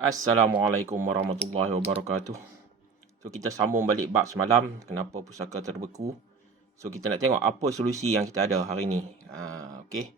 Assalamualaikum warahmatullahi wabarakatuh. So kita sambung balik bab semalam, kenapa pusaka terbeku. So kita nak tengok apa solusi yang kita ada hari ni. Okey.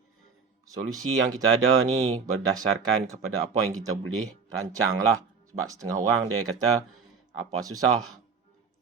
Solusi yang kita ada ni berdasarkan kepada apa yang kita boleh rancang lah. Sebab setengah orang dia kata apa susah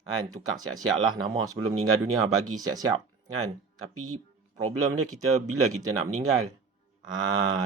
kan, tukar siap-siap lah nama sebelum meninggal dunia, bagi siap-siap kan. Tapi problem dia kita bila kita nak meninggal.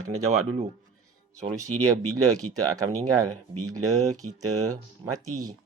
Kena jawab dulu. Solusi dia bila kita akan meninggal, bila kita mati.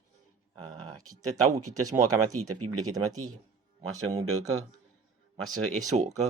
Kita tahu kita semua akan mati, tapi bila kita mati, masa muda ke, masa esok ke,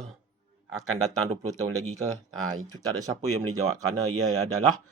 akan datang 20 tahun lagi ke, itu tak ada siapa yang boleh jawab, kerana ia adalah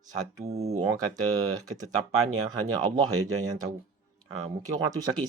satu, orang kata, ketetapan yang hanya Allah saja yang tahu. Mungkin orang tu sakit,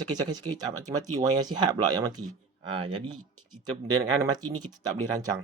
tak mati-mati, orang yang sihat pula yang mati. Jadi kita dengan mati ni kita tak boleh rancang.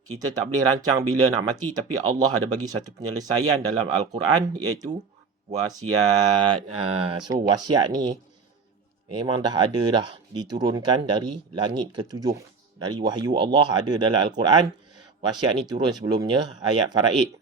Kita tak boleh rancang bila nak mati, tapi Allah ada bagi satu penyelesaian dalam Al-Quran, iaitu wasiat. So wasiat ni memang dah ada dah diturunkan dari langit ketujuh. Dari wahyu Allah ada dalam Al-Quran. Wasiat ni turun sebelumnya ayat faraid.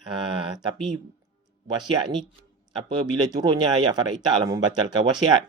Tapi wasiat ni bila turunnya ayat faraid taklah membatalkan wasiat.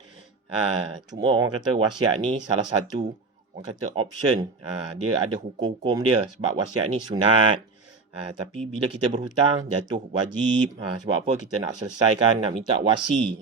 Cuma orang kata wasiat ni salah satu, orang kata option. Dia ada hukum-hukum dia. Sebab wasiat ni sunat. Tapi bila kita berhutang, jatuh wajib. Sebab apa? Kita nak selesaikan, nak minta wasi.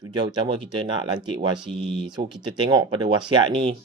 Tujuan utama kita nak lantik wasi. So kita tengok pada wasiat ni.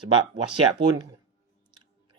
Sebab wasiat pun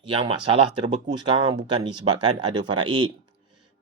yang masalah terbeku sekarang bukan disebabkan ada faraid.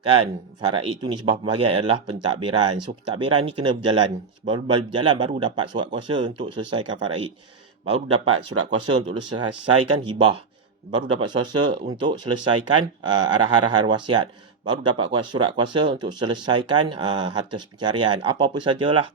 Kan? Faraid tu nisbah pembagian adalah pentadbiran. So pentadbiran ni kena berjalan. Baru berjalan baru dapat surat kuasa untuk selesaikan faraid. Baru dapat surat kuasa untuk selesaikan hibah. Baru dapat kuasa untuk selesaikan arahan-arahan wasiat. Baru dapat surat kuasa untuk selesaikan harta pencarian. Apa-apa sajalah.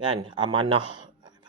Kan? Amanah.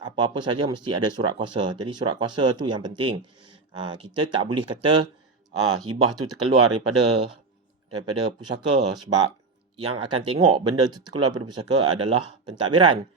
Apa-apa saja mesti ada surat kuasa. Jadi surat kuasa tu yang penting. Kita tak boleh kata hibah tu terkeluar daripada pusaka. Sebab yang akan tengok benda tu terkeluar daripada pusaka adalah pentadbiran.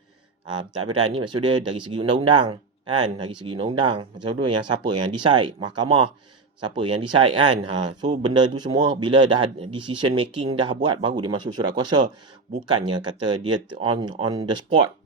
Pentadbiran ni maksud dia dari segi undang-undang. Kan, dari segi undang-undang. Macam tu yang siapa yang decide? Mahkamah. Siapa yang decide kan? So benda tu semua bila dah decision making dah buat, baru dia masuk surat kuasa. Bukannya kata dia on the spot.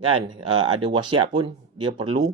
Kan? Ada wasiat pun dia perlu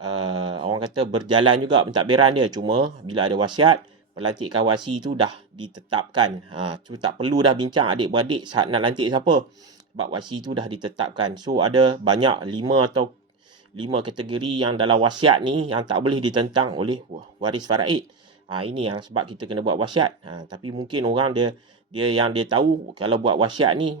orang kata berjalan juga pentadbiran dia. Cuma bila ada wasiat, pelantikan wasi tu dah ditetapkan. Tu tak perlu dah bincang adik-beradik saat nak lantik siapa. Sebab wasi tu dah ditetapkan. So ada banyak 5 kategori yang dalam wasiat ni yang tak boleh ditentang oleh waris faraid. Ini yang sebab kita kena buat wasiat. Tapi mungkin orang dia yang dia tahu kalau buat wasiat ni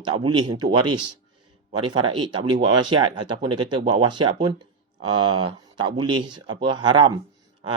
tak boleh untuk waris faraid, tak boleh buat wasiat, ataupun dia kata buat wasiat pun tak boleh haram.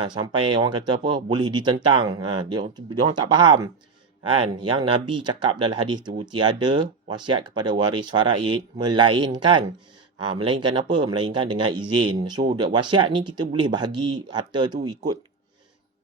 Sampai orang kata boleh ditentang. Dia orang tak faham. Kan, yang Nabi cakap dalam hadis tu, tiada wasiat kepada waris faraid melainkan apa? Melainkan dengan izin. So wasiat ni kita boleh bahagi harta tu ikut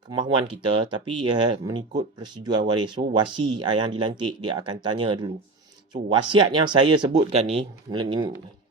kemahuan kita, tapi mengikut persetujuan waris. So wasi yang dilantik dia akan tanya dulu. So wasiat yang saya sebutkan ni,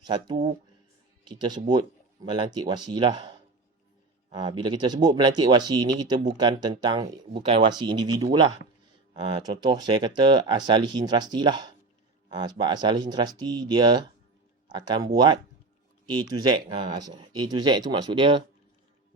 satu kita sebut melantik wasi lah. Bila kita sebut melantik wasi ni, kita bukan wasi individu lah. Contoh saya kata As-Salihin Trustee lah. Sebab As-Salihin Trustee dia akan buat A to Z. A to Z tu maksud dia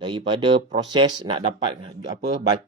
daripada proses nak dapat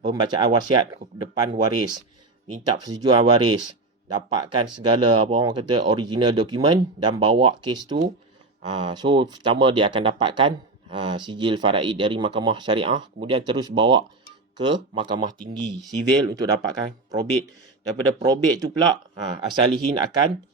pembacaan wasiat depan waris, minta persetujuan waris, dapatkan segala orang kata original dokumen dan bawa kes tu. So pertama dia akan dapatkan sijil faraid dari mahkamah syariah, kemudian terus bawa ke mahkamah tinggi sivil untuk dapatkan probate. Daripada probate tu pula As-Salihin akan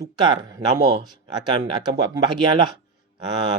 tukar nama, akan buat pembahagian lah.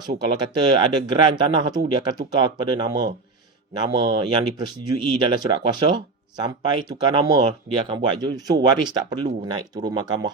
So kalau kata ada geran tanah tu, dia akan tukar kepada nama yang dipersetujui dalam surat kuasa. Sampai tukar nama dia akan buat. So waris tak perlu naik turun mahkamah.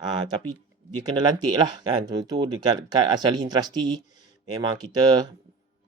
Tapi dia kena lantik lah kan. Tu dekat As-Salihin Trustee memang kita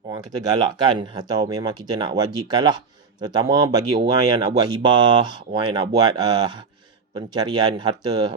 orang kata galakkan, atau memang kita nak wajibkan lah. Terutama bagi orang yang nak buat hibah, orang yang nak buat pencarian harta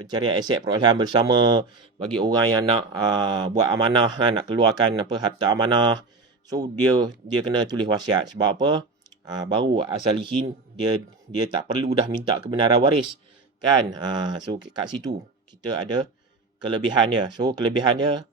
pencarian aset perolehan bersama, bagi orang yang nak buat amanah, nak keluarkan harta amanah. So dia kena tulis wasiat. Sebab apa? Baru As-Salihin dia tak perlu dah minta kebenaran waris. kan. So kat situ kita ada kelebihan dia. So kelebihan dia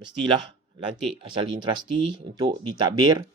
mestilah lantik asali trustee untuk ditadbir,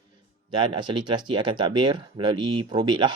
dan asali trustee akan takbir melalui probate lah.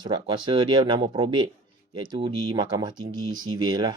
Surat kuasa dia nama probate, iaitu di Mahkamah Tinggi Sivil lah.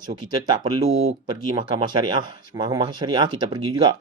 So kita tak perlu pergi Mahkamah Syariah. Mahkamah Syariah kita pergi juga.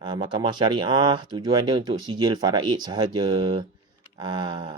Mahkamah Syariah tujuan dia untuk sijil faraid sahaja.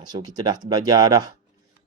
So kita dah belajar dah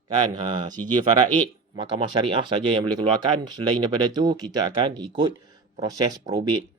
kan. Sijil faraid Mahkamah Syariah saja yang boleh keluarkan. Selain daripada tu kita akan ikut proses probate.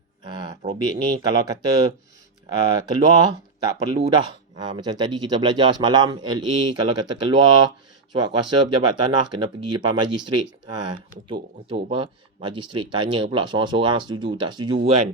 Probate ni kalau kata keluar tak perlu dah. Macam tadi kita belajar semalam LA, kalau kata keluar surat kuasa pejabat tanah kena pergi depan magistrat. Untuk apa? Magistrat tanya pula seorang-seorang setuju tak setuju kan.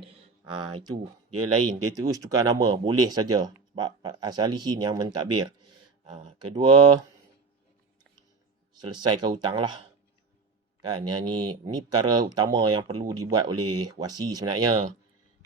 Itu dia lain, dia terus tukar nama boleh saja sebab asalihin yang mentadbir. Kedua, selesaikan hutang lah kan. Yang ni perkara utama yang perlu dibuat oleh wasi sebenarnya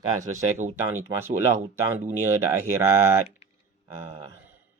kan. Selesaikan hutang ni termasuklah hutang dunia dan akhirat.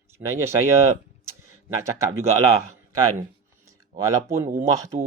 Sebenarnya saya nak cakap jugalah kan, walaupun rumah tu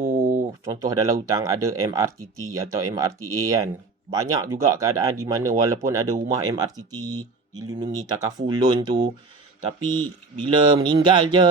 contoh dalam hutang ada MRTT atau MRTA kan, banyak juga keadaan di mana walaupun ada rumah MRTT dilindungi takaful loan tu, tapi bila meninggal je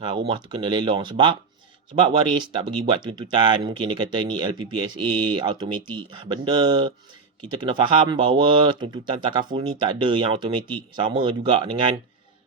rumah tu kena lelong sebab waris tak pergi buat tuntutan. Mungkin dia kata ni LPPSA automatik. Benda kita kena faham bahawa tuntutan takaful ni tak ada yang automatik. Sama juga dengan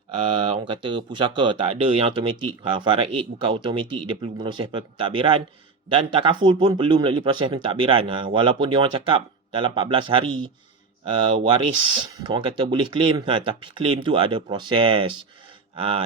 orang kata pusaka, tak ada yang automatik. Faraid bukan automatik, dia perlu proses pentadbiran, dan takaful pun perlu melalui proses pentadbiran. Walaupun dia orang cakap dalam 14 hari waris orang kata boleh claim, tapi claim tu ada proses.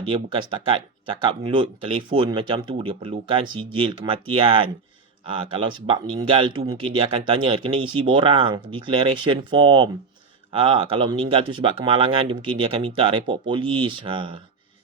Dia bukan setakat cakap mulut, telefon macam tu. Dia perlukan sijil kematian. Kalau sebab meninggal tu mungkin dia akan tanya, kena isi borang, declaration form. Kalau meninggal tu sebab kemalangan, mungkin dia akan minta report polis.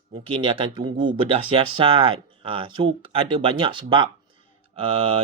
Mungkin dia akan tunggu bedah siasat. So ada banyak sebab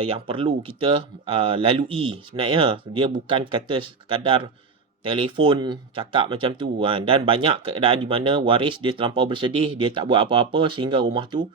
yang perlu kita lalui sebenarnya. Dia bukan kata sekadar telefon cakap macam tu. Dan banyak keadaan di mana waris dia terlampau bersedih, dia tak buat apa-apa sehingga rumah tu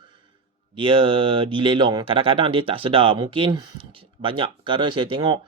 dia dilelong. Kadang-kadang dia tak sedar. Mungkin banyak perkara saya tengok,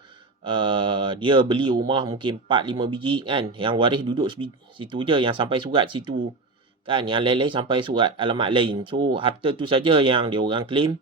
dia beli rumah mungkin 4-5 biji kan, yang waris duduk situ je, yang sampai surat situ kan, yang lain-lain sampai surat alamat lain. So harta tu saja yang dia orang claim.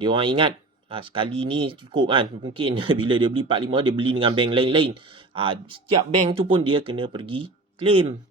Dia orang ingat sekali ni cukup kan. Mungkin bila dia beli 4-5, dia beli dengan bank lain-lain. Setiap bank tu pun dia kena pergi claim.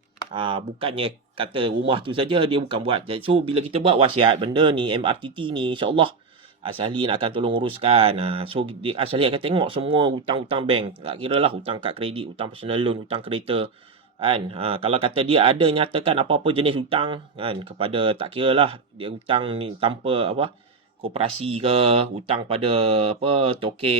Bukannya kata rumah tu saja dia bukan buat. So bila kita buat wasiat benda ni, MRTT ni, insyaAllah Asali akan tolong uruskan. So Asali akan tengok semua hutang-hutang bank. Tak kira lah hutang kad kredit, hutang personal loan, hutang kereta kan. Kalau kata dia ada nyatakan apa-apa jenis hutang kan, kepada tak kira lah dia hutang ni tanpa apa, koperasi ke, hutang pada apa toke,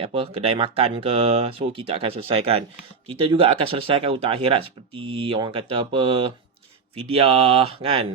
apa kedai makan ke, so kita akan selesaikan. Kita juga akan selesaikan hutang akhirat seperti orang kata apa, fidyah kan,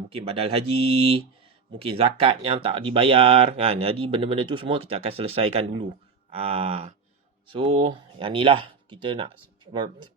mungkin badal haji, mungkin zakat yang tak dibayar kan. Jadi benda-benda tu semua kita akan selesaikan dulu. So yang ni lah kita nak,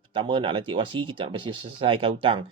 pertama nak lantik wasi, kita nak selesaikan hutang.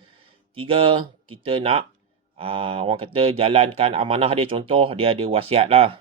3, kita nak orang kata jalankan amanah dia. Contoh dia ada wasiat lah.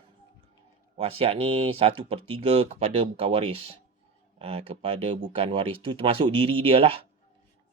Wasiat ni 1/3 kepada bukan waris. Kepada bukan waris tu termasuk diri dia lah.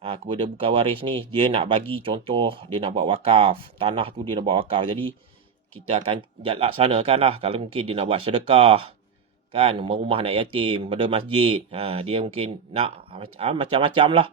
Kepada bukan waris ni dia nak bagi contoh, dia nak buat wakaf. Tanah tu dia nak buat wakaf. Jadi kita akan laksanakan lah. Kalau mungkin dia nak buat sedekah kan, rumah anak yatim, pada masjid. Dia mungkin nak macam-macam lah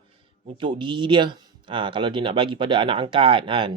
untuk diri dia. Kalau dia nak bagi pada anak angkat kan,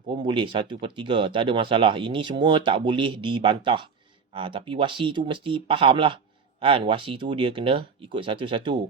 pun boleh 1/3, tak ada masalah. Ini semua tak boleh dibantah. Tapi wasi tu mesti faham lah kan. Wasi tu dia kena ikut satu-satu.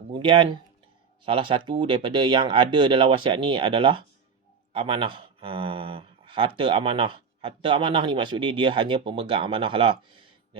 Kemudian salah satu daripada yang ada dalam wasiat ni adalah amanah. Harta amanah. Harta amanah ni maksud dia hanya pemegang amanah lah.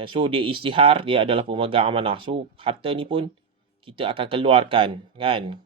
So dia istihar, dia adalah pemegang amanah. So harta ni pun kita akan keluarkan kan.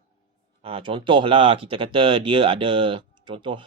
Contoh lah kita kata dia ada contoh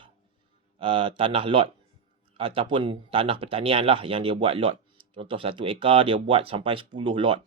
tanah lot ataupun tanah pertanian lah yang dia buat lot. Contoh 1 ekar dia buat sampai 10 lot.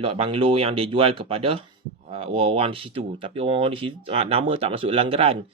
Lot banglo yang dia jual kepada orang-orang di situ. Tapi orang-orang di situ nama tak masuk langgaran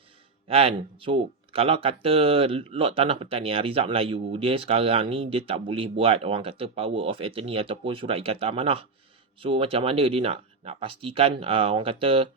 kan. So kalau kata lot tanah pertanian Rizab Melayu, dia sekarang ni dia tak boleh buat orang kata power of attorney ataupun surat ikatan amanah. So macam mana dia nak pastikan orang kata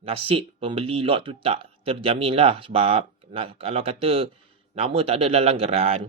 nasib pembeli lot tu tak terjamin lah. Sebab kalau kata nama tak ada dalam geran,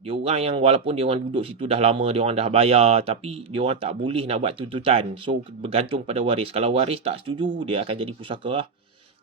dia orang yang walaupun dia orang duduk situ dah lama, dia orang dah bayar, tapi dia orang tak boleh nak buat tuntutan. So bergantung pada waris. Kalau waris tak setuju, dia akan jadi pusaka lah.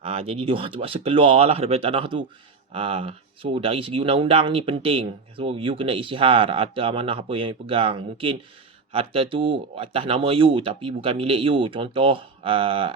Jadi dia orang terpaksa keluar lah daripada tanah tu. So dari segi undang-undang ni penting. So you kena isytihar harta amanah apa yang you pegang. Mungkin harta tu atas nama you tapi bukan milik you. Contoh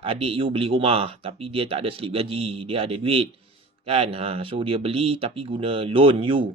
adik you beli rumah tapi dia tak ada slip gaji, dia ada duit kan. So dia beli tapi guna loan you.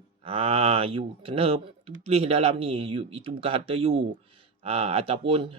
You kena tulis dalam ni, itu bukan harta you. Ataupun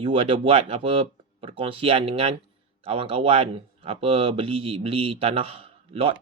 you ada buat apa perkongsian dengan kawan-kawan apa beli tanah lot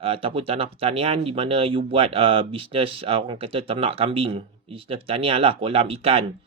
ataupun tanah pertanian di mana you buat bisnes orang kata ternak kambing, bisnes pertanian lah, kolam ikan.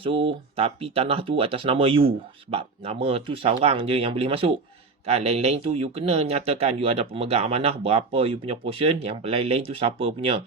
So tapi tanah tu atas nama you, sebab nama tu seorang je yang boleh masuk kan. Lain-lain tu you kena nyatakan you ada pemegang amanah, berapa you punya portion, yang lain-lain tu siapa punya.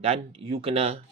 Dan you kena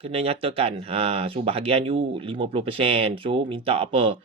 nyatakan so bahagian you 50%, so minta apa.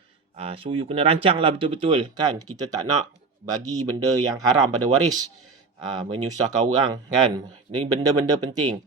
So you kena rancang lah betul-betul kan. Kita tak nak bagi benda yang haram pada waris, menyusahkan orang kan. Ini benda-benda penting.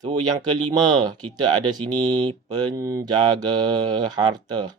So yang kelima, kita ada sini penjaga harta.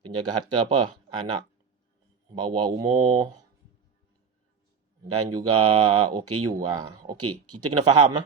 Penjaga harta apa? Anak bawah umur dan juga OKU. Okey, kita kena faham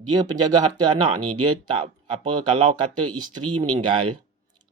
dia penjaga harta anak ni, dia tak apa, kalau kata isteri meninggal,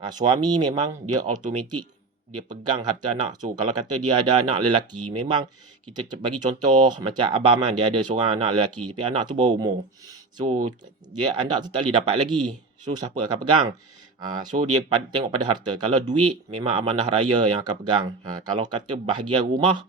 suami memang dia automatik dia pegang harta anak. So kalau kata dia ada anak lelaki, memang kita bagi contoh macam abang kan, dia ada seorang anak lelaki tapi anak tu bawah umur. So dia anak tu tak boleh dapat lagi. So siapa akan pegang? So dia tengok pada harta. Kalau duit memang amanah raya yang akan pegang. Kalau kata bahagian rumah,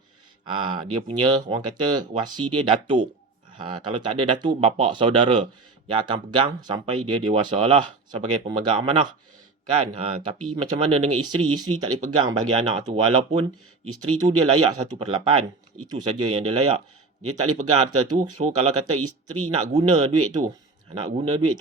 dia punya orang kata wasi dia datuk. Kalau tak ada datuk, bapa saudara yang akan pegang sampai dia dewasa lah sebagai pemegang amanah kan. Tapi macam mana dengan isteri? Isteri tak boleh pegang bahagian anak tu, walaupun isteri tu dia layak 1/8. Itu saja yang dia layak. Dia tak boleh pegang harta tu. So kalau kata isteri nak guna duit tu,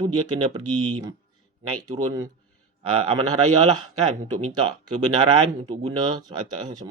dia kena pergi naik turun amanah raya lah kan, untuk minta kebenaran untuk guna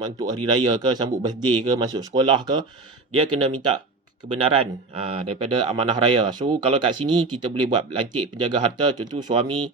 untuk hari raya ke, sambut birthday ke, masuk sekolah ke, dia kena minta kebenaran daripada amanah raya. So kalau kat sini kita boleh buat lantik penjaga harta. Contoh suami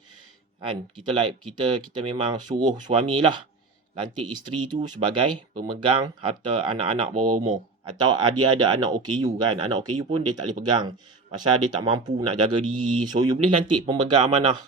kan, kita memang suruh suami lah lantik isteri tu sebagai pemegang harta anak-anak bawah umur. Atau dia ada anak OKU kan, anak OKU pun dia tak boleh pegang pasal dia tak mampu nak jaga diri. So you boleh lantik pemegang amanah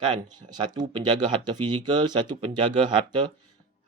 kan, satu penjaga harta fizikal, satu penjaga harta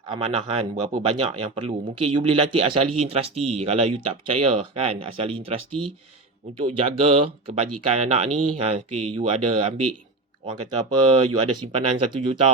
amanah kan. Berapa banyak yang perlu. Mungkin you boleh lantik asalihin trustee kalau you tak percaya kan. Asalihin trustee untuk jaga kebajikan anak ni. Okay, you ada ambil, orang kata apa, you ada simpanan 1 juta.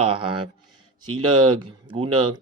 Sila guna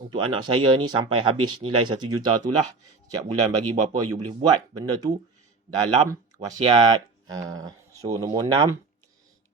untuk anak saya ni sampai habis nilai 1 juta tu lah. Setiap bulan bagi berapa, you boleh buat benda tu dalam wasiat. So nombor 6,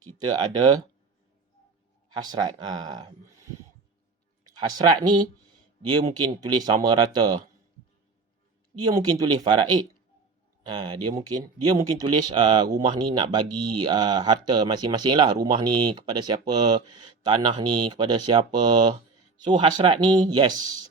kita ada hasrat. Hasrat ni dia mungkin tulis sama rata. Dia mungkin tulis faraid. Dia mungkin tulis rumah ni nak bagi harta masing-masing lah. Rumah ni kepada siapa, tanah ni kepada siapa. So hasrat ni yes.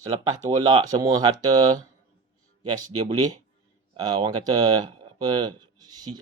Selepas tolak semua harta, yes dia boleh orang kata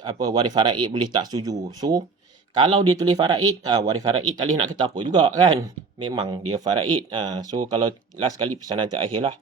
apa waris faraid boleh tak setuju. So kalau dia tulis faraid, waris faraid tak boleh nak kata apa juga kan. Memang dia faraid. So kalau last kali pesanan terakhir lah.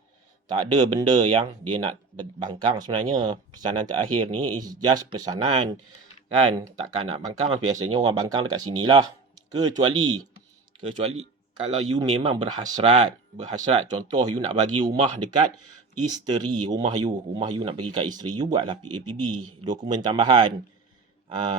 Tak ada benda yang dia nak bangkang sebenarnya. Pesanan terakhir ni is just pesanan kan. Takkan nak bangkang. Biasanya orang bangkang dekat sini lah. Kecuali kalau you memang berhasrat. Contoh you nak bagi rumah dekat isteri. Rumah you nak bagi kat isteri. You buatlah PAPB, dokumen tambahan.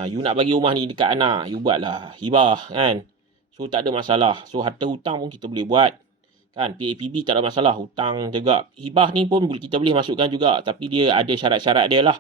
You nak bagi rumah ni dekat anak, you buatlah hibah kan. So tak ada masalah. So harta hutang pun kita boleh buat. Kan, PAPB tak ada masalah, hutang juga. Hibah ni pun kita boleh masukkan juga, tapi dia ada syarat-syarat dia lah.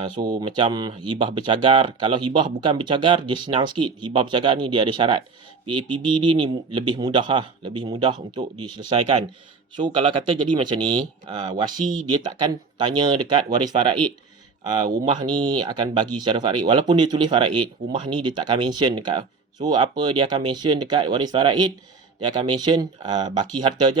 So macam hibah bercagar, kalau hibah bukan bercagar dia senang sikit. Hibah bercagar ni dia ada syarat. PAPB ni lebih mudah lah, lebih mudah untuk diselesaikan. So kalau kata jadi macam ni, wasi dia takkan tanya dekat waris faraid, rumah ni akan bagi secara faraid. Walaupun dia tulis faraid, rumah ni dia takkan mention dekat. So apa dia akan mention dekat waris faraid? Dia akan mention baki harta je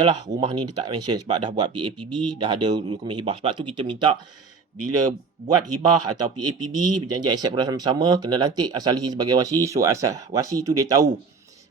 lah. Rumah ni dia tak mention sebab dah buat PAPB, dah ada dokumen hibah. Sebab tu kita minta bila buat hibah atau PAPB, berjanji accept bersama-sama, kena lantik asalihin sebagai wasi. So wasi tu dia tahu.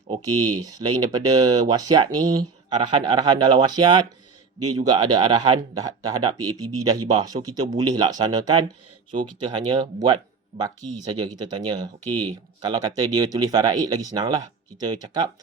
Okey, selain daripada wasiat ni, arahan-arahan dalam wasiat, dia juga ada arahan terhadap PAPB dah hibah. So kita boleh laksanakan. So kita hanya buat baki saja, kita tanya. Okey, kalau kata dia tulis faraid lagi senang lah. Kita cakap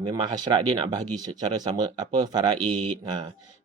memang hasrat dia nak bahagi secara sama faraid.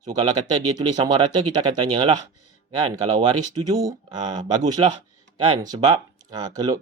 So kalau kata dia tulis sama rata, kita akan tanyalah. Kan, kalau waris setuju, baguslah. Kan, sebab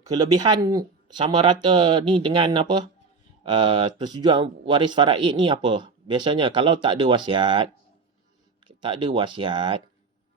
kelebihan sama rata ni dengan persetujuan waris faraid ni apa? Biasanya kalau tak ada wasiat,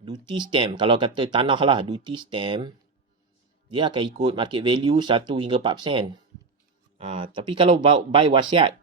duty stamp, kalau kata tanah lah, duty stamp dia akan ikut market value 1 hingga 4%. Tapi kalau by wasiat,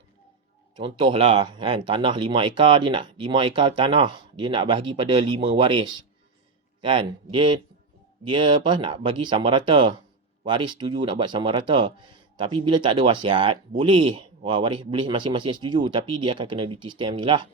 contohlah kan, tanah 5 ekar, dia nak 5 ekar tanah, dia nak bahagi pada 5 waris. Kan, dia nak bagi sama rata. Waris setuju nak buat sama rata. Tapi bila tak ada wasiat, boleh. Waris boleh masing-masing setuju, tapi dia akan kena duty stamp ni lah.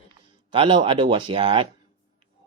Kalau ada wasiat,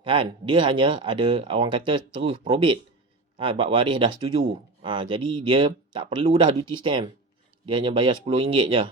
kan, dia hanya ada, orang kata, terus probate. Sebab waris dah setuju. Jadi dia tak perlu dah duty stamp. Dia hanya bayar RM10 je.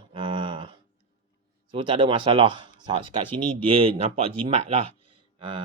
So tak ada masalah. Kat sini dia nampak jimat lah.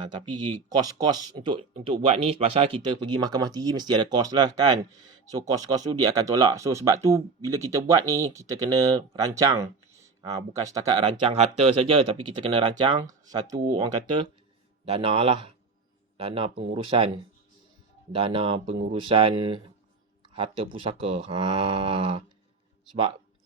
Tapi kos-kos untuk buat ni, pasal kita pergi mahkamah tinggi mesti ada kos lah kan. So kos-kos tu dia akan tolak. So sebab tu bila kita buat ni, kita kena rancang. Bukan setakat rancang harta saja, tapi kita kena rancang satu, orang kata, dana lah. Dana pengurusan harta pusaka.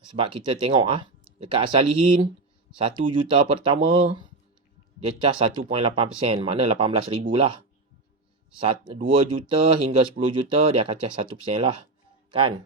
Sebab kita tengok dekat asalihin 1 juta pertama dia cas 1.8%, makna 18,000 lah. 2 juta hingga 10 juta dia akan cas 1% lah. Kan?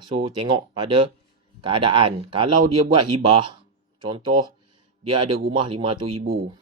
So tengok pada keadaan. Kalau dia buat hibah, contoh dia ada rumah 500,000.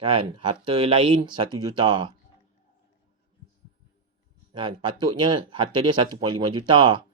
Kan? Harta lain 1 juta. Kan? Patutnya harta dia 1.5 juta.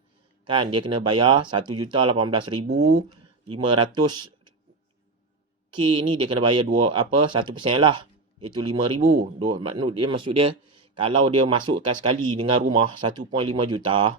Kan, dia kena bayar 1,18,500K ni dia kena bayar 1% lah, iaitu 5,000. Maksud dia kalau dia masukkan sekali dengan rumah 1.5 juta,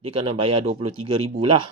dia kena bayar 23,000 lah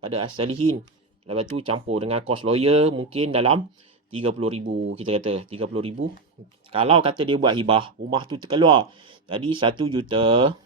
pada asalihin. Lepas tu campur dengan kos lawyer mungkin dalam 30,000, kita kata 30,000. Kalau kata dia buat hibah, rumah tu terkeluar, tadi 1 juta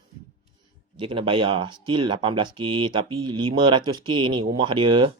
dia kena bayar still 18K, tapi 500K ni rumah dia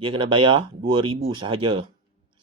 kena bayar 2,000 sahaja.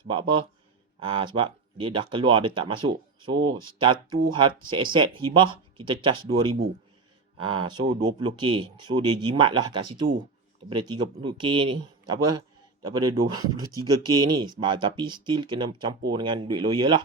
Sebab apa? Sebab dia dah keluar, dia tak masuk. So satu aset hibah kita charge 2,000. So 20K. So dia jimat lah kat situ. Daripada 30K ni, daripada 23K ni. Tapi still kena campur dengan duit lawyer lah.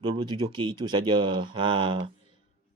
27K itu saja.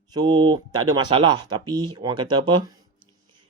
So tak ada masalah. Tapi orang kata apa,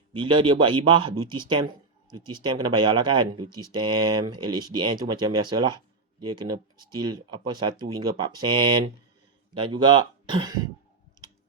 bila dia buat hibah, duty stamp kena bayar lah kan. Duty stamp, LHDN tu macam biasalah. Dia kena still 1 hingga 4%. Dan juga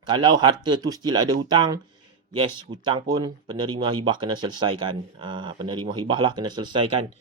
kalau harta tu still ada hutang, yes, hutang pun penerima hibah kena selesaikan. Penerima hibah lah kena selesaikan.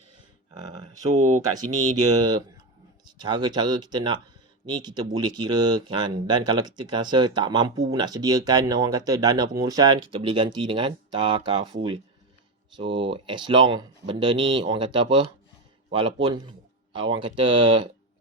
So kat sini dia cara-cara kita nak ni, kita boleh kira kan. Dan kalau kita rasa tak mampu nak sediakan, orang kata, dana pengurusan, kita boleh ganti dengan takaful. So as long benda ni, orang kata apa, walaupun orang kata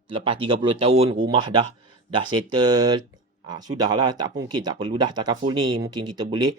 lepas 30 tahun rumah dah settle, sudahlah, tak mungkin, tak perlu dah takaful ni. Mungkin kita boleh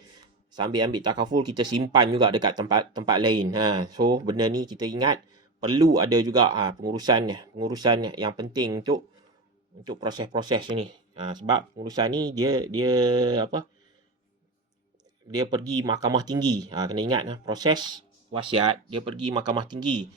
sambil ambil takaful, kita simpan juga dekat tempat lain. So benda ni kita ingat perlu ada juga pengurusan yang penting untuk proses-proses ni. Sebab pengurusan ni dia pergi mahkamah tinggi. Kena ingat proses wasiat dia pergi mahkamah tinggi.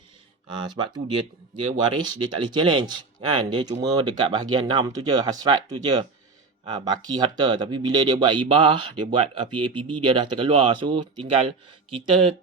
Sebab tu dia waris, dia tak boleh challenge kan. Dia cuma dekat bahagian 6 tu je, hasrat tu je. Baki harta. Tapi bila dia buat hibah, dia buat PAPB, dia dah terkeluar. So tinggal kita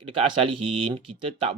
dekat asalihin, kita tak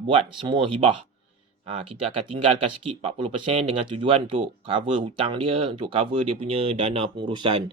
buat semua hibah. Kita akan tinggalkan sikit 40% dengan tujuan untuk cover hutang dia, untuk cover dia punya dana pengurusan.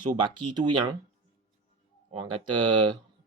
So baki tu yang orang kata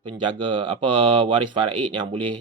penjaga waris faraid yang boleh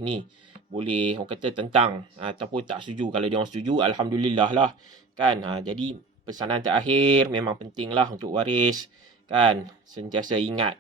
orang kata tentang ataupun tak setuju. Kalau dia orang setuju, alhamdulillah lah kan. Jadi pesanan terakhir memang penting lah untuk waris kan, sentiasa ingat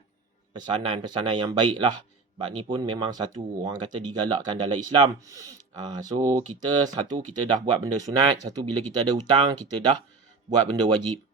pesanan-pesanan yang baik lah. Sebab ni pun memang satu orang kata digalakkan dalam Islam. So kita dah buat benda sunat, satu bila kita ada hutang kita dah buat benda wajib.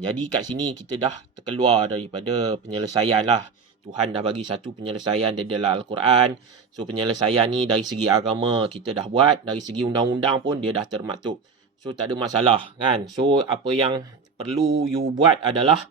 Jadi kat sini kita dah terkeluar daripada penyelesaian lah. Tuhan dah bagi satu penyelesaian dari dalam Al-Quran. So penyelesaian ni dari segi agama kita dah buat, dari segi undang-undang pun dia dah termaktub. So tak ada masalah kan. So apa yang perlu you buat adalah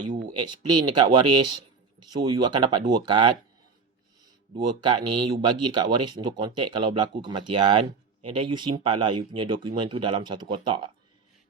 you explain dekat waris. So you akan dapat 2 kad. 2 kad ni you bagi dekat waris untuk kontak kalau berlaku kematian. And then you simpan lah you punya dokumen tu dalam satu kotak.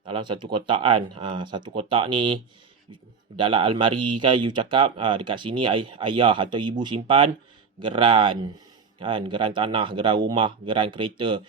Dalam satu kotak kan. Satu kotak ni dalam almari kan you cakap dekat sini ayah atau ibu simpan geran kan, geran tanah, geran rumah, geran kereta,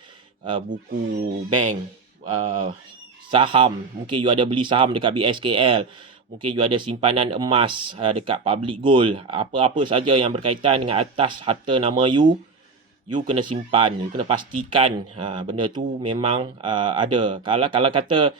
buku bank, saham. Mungkin you ada beli saham dekat BSKL. Mungkin you ada simpanan emas dekat Public Gold. Apa-apa saja yang berkaitan dengan atas harta nama you kena simpan. You kena pastikan benda tu memang ada. Kalau kata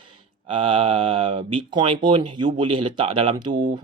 Bitcoin pun you boleh letak dalam tu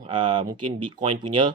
mungkin Bitcoin punya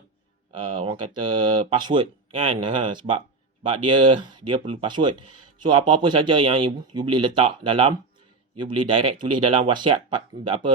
orang kata password kan. Sebab dia perlu password. So apa-apa saja yang you boleh letak dalam, you boleh direct tulis dalam wasiat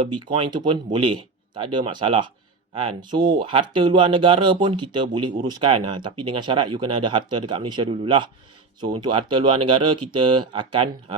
Bitcoin tu pun boleh. Tak ada masalah kan. So harta luar negara pun kita boleh uruskan, tapi dengan syarat you kena ada harta dekat Malaysia dululah. So untuk harta luar negara kita akan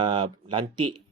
lantik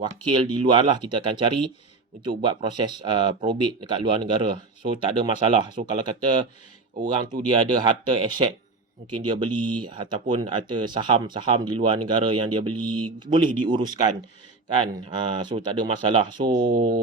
wakil di luar lah. Kita akan cari untuk buat proses probate dekat luar negara. So tak ada masalah. So kalau kata orang tu dia ada harta aset, mungkin dia beli ataupun ada saham-saham di luar negara yang dia beli, boleh diuruskan kan. So tak ada masalah. So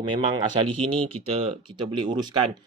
memang asalihin ni kita boleh uruskan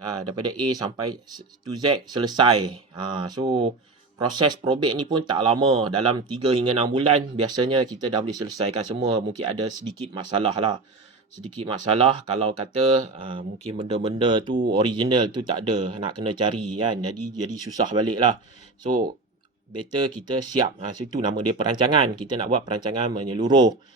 daripada A sampai to Z selesai. So proses probate ni pun tak lama, dalam 3 hingga 6 bulan biasanya kita dah boleh selesaikan semua. Mungkin ada sedikit masalah lah. Sedikit masalah kalau kata mungkin benda-benda tu original tu tak ada, nak kena cari kan. Jadi susah balik lah. So better kita siap. So itu nama dia perancangan. Kita nak buat perancangan menyeluruh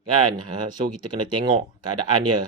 kan. So kita kena tengok keadaan dia.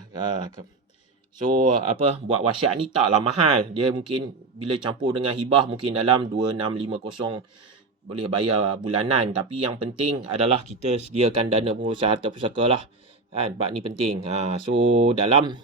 So buat wasiat ni taklah mahal. Dia mungkin bila campur dengan hibah mungkin dalam 2650 boleh bayar bulanan. Tapi yang penting adalah kita sediakan dana pengurusan harta pusaka lah kan. Sebab ni penting. So dalam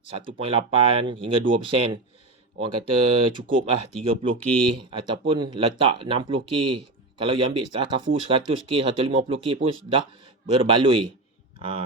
1.8 hingga 2%, orang kata cukup lah 30k ataupun letak 60k. Kalau you ambil kafu 100k, 150k pun dah berbaloi.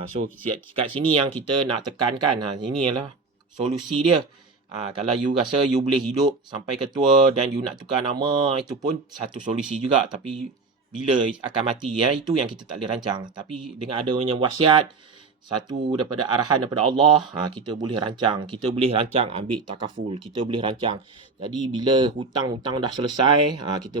So kat sini yang kita nak tekankan, ini adalah solusi dia. Kalau you rasa you boleh hidup sampai ketua dan you nak tukar nama, itu pun satu solusi juga. Tapi bila akan mati, itu yang kita tak boleh rancang. Tapi dengan adanya wasiat, satu daripada arahan daripada Allah, kita boleh rancang. Kita boleh rancang ambil takaful. Kita boleh rancang. Jadi bila hutang-hutang dah selesai, kita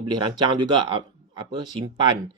boleh rancang juga simpan.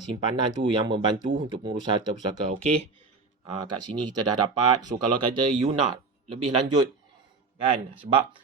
Simpanan tu yang membantu untuk pengurusan harta pusaka. Okey. Kat sini kita dah dapat. So kalau kata you nak lebih lanjut kan, sebab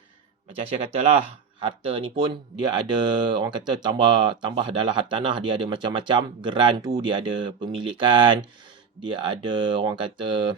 macam saya katalah, harta ni pun dia ada orang kata tambah dalam hartanah, dia ada macam-macam. Geran tu dia ada pemilikan, dia ada orang kata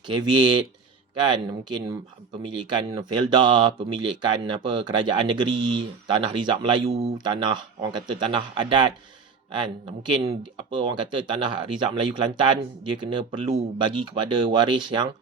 caveat kan, mungkin pemilikan Felda, pemilikan kerajaan negeri, tanah Rizab Melayu, tanah orang kata tanah adat kan. Mungkin orang kata tanah Rizab Melayu Kelantan, dia kena perlu bagi kepada waris yang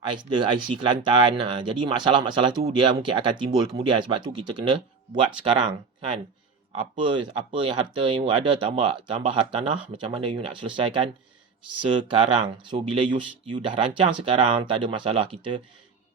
IC Kelantan. Jadi masalah-masalah tu dia mungkin akan timbul kemudian. Sebab tu kita kena buat sekarang kan. Apa yang harta yang ada, tambah hartanah, macam mana you nak selesaikan sekarang. So bila you dah rancang sekarang, tak ada masalah. Kita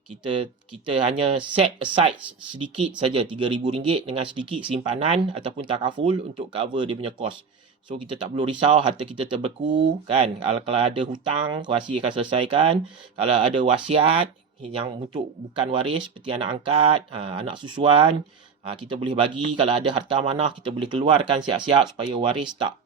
kita hanya set aside sedikit saja RM3,000 dengan sedikit simpanan ataupun takaful untuk cover dia punya kos. So kita tak perlu risau harta kita terbeku kan. Kalau ada hutang, wasi akan selesaikan. Kalau ada wasiat yang untuk bukan waris seperti anak angkat, anak susuan, kita boleh bagi. Kalau ada harta amanah, kita boleh keluarkan siap-siap supaya waris tak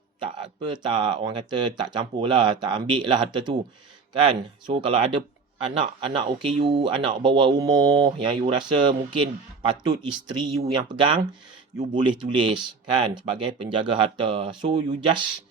orang kata tak campur lah, tak ambil lah harta tu kan. So kalau ada anak OKU, anak bawah umur yang you rasa mungkin patut isteri you yang pegang, you boleh tulis kan sebagai penjaga harta. So you just,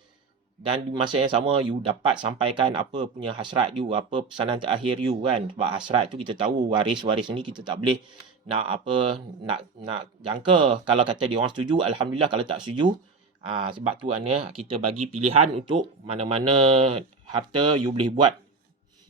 dan di masa yang sama you dapat sampaikan apa punya hasrat you, apa pesanan terakhir you kan. Sebab hasrat tu kita tahu waris-waris ni kita tak boleh nak jangka. Kalau kata dia orang setuju, alhamdulillah. Kalau tak setuju, sebab tu kita bagi pilihan untuk mana-mana harta you boleh buat.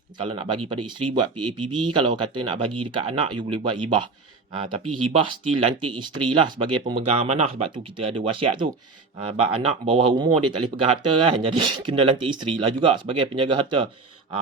Kalau nak bagi pada isteri, buat PAPB. Kalau kata nak bagi dekat anak, you boleh buat hibah. Tapi hibah still lantik isteri lah sebagai pemegang amanah. Sebab tu kita ada wasiat tu. Sebab anak bawah umur dia tak boleh pegang harta kan. Jadi kena lantik isteri lah juga sebagai penjaga harta.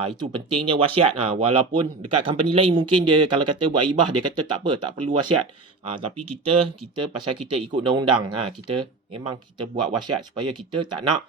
Itu pentingnya wasiat. Walaupun dekat company lain mungkin dia kalau kata buat hibah, dia kata tak apa, tak perlu wasiat. Tapi kita pasal kita ikut undang-undang. Kita kita buat wasiat supaya kita tak nak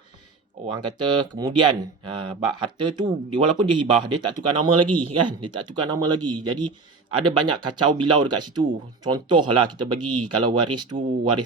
orang kata kemudian harta tu walaupun dia hibah, dia tak tukar nama lagi kan. Dia tak tukar nama lagi. Jadi ada banyak kacau bilau dekat situ. Contohlah kita bagi kalau waris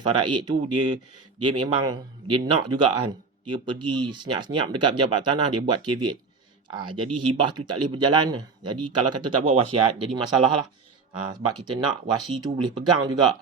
faraid tu dia memang dia nak juga kan. Dia pergi senyap-senyap dekat pejabat tanah, dia buat caveat. Jadi hibah tu tak boleh berjalan. Jadi kalau kata tak buat wasiat, jadi masalah lah. Sebab kita nak wasi tu boleh pegang juga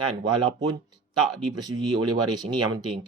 kan, walaupun tak dipersetujui oleh waris. Ini yang penting.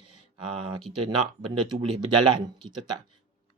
Kita nak benda tu boleh berjalan. Kita tak,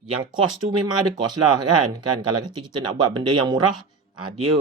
yang kos tu memang ada kos lah kan. Kalau kata kita nak buat benda yang murah, dia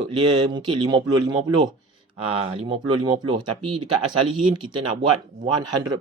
mungkin 50-50. 50-50. Tapi dekat As-Salihin kita nak buat 100%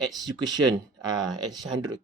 execution. 100%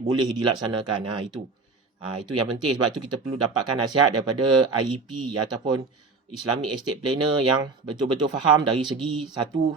boleh dilaksanakan. Itu yang penting. Sebab tu kita perlu dapatkan nasihat daripada IEP ataupun Islamic Estate Planner yang betul-betul faham dari segi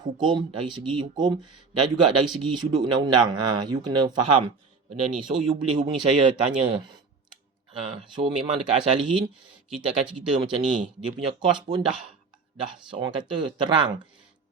hukum dan juga dari segi sudut undang-undang. You kena faham benda ni. So you boleh hubungi saya, tanya. So memang dekat As-Salihin kita akan cerita macam ni. Dia punya kos pun dah orang kata terang.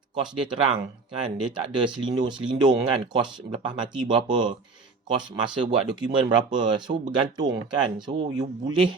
Kos dia terang kan. Dia tak ada selindung kan. Kos lepas mati berapa, kos masa buat dokumen berapa. So bergantung kan. So you boleh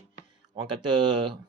orang kata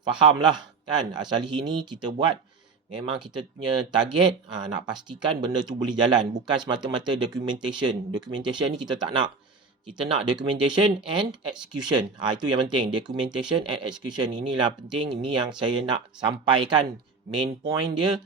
faham lah kan. As-Salihin ni kita buat memang kita punya target nak pastikan benda tu boleh jalan. Bukan semata-mata documentation. Documentation ni kita tak nak. Kita nak documentation and execution. Itu yang penting. Documentation and execution. Inilah penting. Ini yang saya nak sampaikan. Main point dia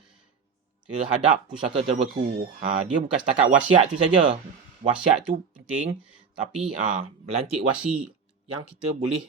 terhadap pusaka terbeku. Dia bukan setakat wasiat tu saja. Wasiat tu penting. Tapi melantik wasi yang kita boleh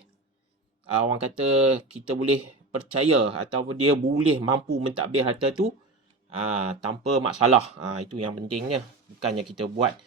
orang kata kita boleh percaya ataupun dia boleh mampu mentadbir harta tu tanpa masalah. Itu yang pentingnya. Bukannya kita buat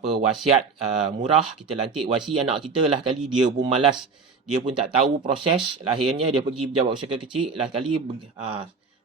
wasiat murah, kita lantik wasi anak kita lah kali dia pun malas, dia pun tak tahu proses lahirnya, dia pergi pejabat usaha kecil lah kali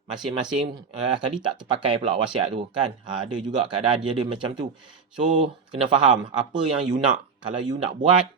masing-masing kali tak terpakai pula wasiat tu kan. Ada juga keadaan dia ada macam tu. So kena faham apa yang you nak. Kalau you nak buat,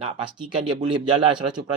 nak pastikan dia boleh berjalan 100%,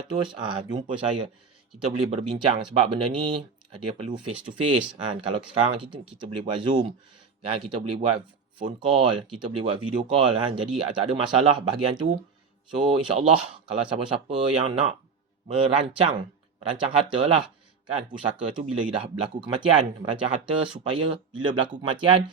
jumpa saya. Kita boleh berbincang sebab benda ni dia perlu face to face kan. Kalau sekarang kita boleh buat Zoom kan, kita boleh buat phone call, kita boleh buat video call kan. Jadi tak ada masalah bahagian tu. So insya-Allah kalau siapa-siapa yang nak merancang harta lah kan, pusaka tu bila dah berlaku kematian, merancang harta supaya bila berlaku kematian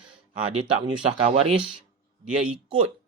dia tak menyusahkan waris, dia ikut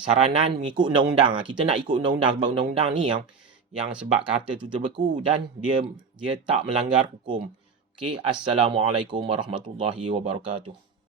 saranan mengikut undang-undang. Kita nak ikut undang-undang sebab undang-undang ni yang sebab harta tu terbeku dan dia tak melanggar hukum. Okey, assalamualaikum warahmatullahi wabarakatuh.